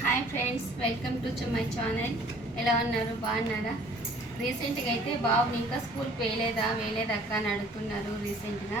Hi friends, welcome to my channel. ఎలా ఉన్నారు? బాగున్నారా? రీసెంట్గా అయితే బాబుని ఇంకా స్కూల్కి వేయలేదక్క అని అడుగుతున్నారు. రీసెంట్గా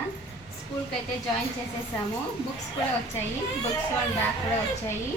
స్కూల్కి అయితే జాయిన్ చేసేసాము. బుక్స్ కూడా వచ్చాయి, బుక్స్ వన్ బ్యాగ్ కూడా వచ్చాయి.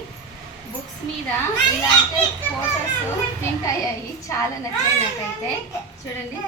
బుక్స్ మీద ఇలా అయితే ఫొటోస్ ప్రింట్ అయ్యాయి, చాలా నచ్చాయి నాకైతే. చూడండి,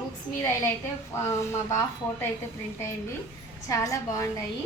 బుక్స్ మీద ఇలా అయితే మా బాబు ఫోటో అయితే ప్రింట్ అయ్యింది, చాలా బాగున్నాయి.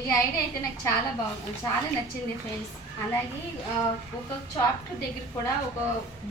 ఈ ఐడియా అయితే నాకు చాలా నచ్చింది ఫ్రెండ్స్. అలాగే ఒక చాప్టర్ దగ్గర కూడా ఒక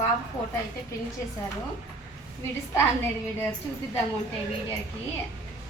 బాబు ఫోటో అయితే ప్రింట్ చేశారు. విడుస్తా అన్నది వీడియో చూపిద్దాము అంటే వీడియోకి.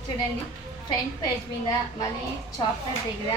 చూడండి, ఫ్రంట్ పేజ్ మీద మళ్ళీ చాప్టర్ దగ్గర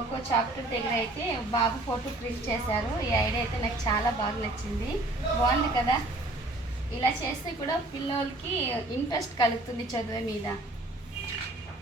ఒక్కో చాప్టర్ దగ్గర అయితే బాబు ఫోటో ప్రింట్ చేశారు. ఈ ఐడియా అయితే నాకు చాలా బాగా నచ్చింది, బాగుంది కదా. ఇలా చేస్తే కూడా పిల్లలకి ఇంట్రెస్ట్ కలుగుతుంది చదువు మీద.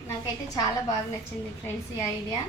నాకైతే చాలా బాగా నచ్చింది ఫ్రెండ్స్ ఈ idea.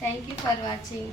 Thank you for watching.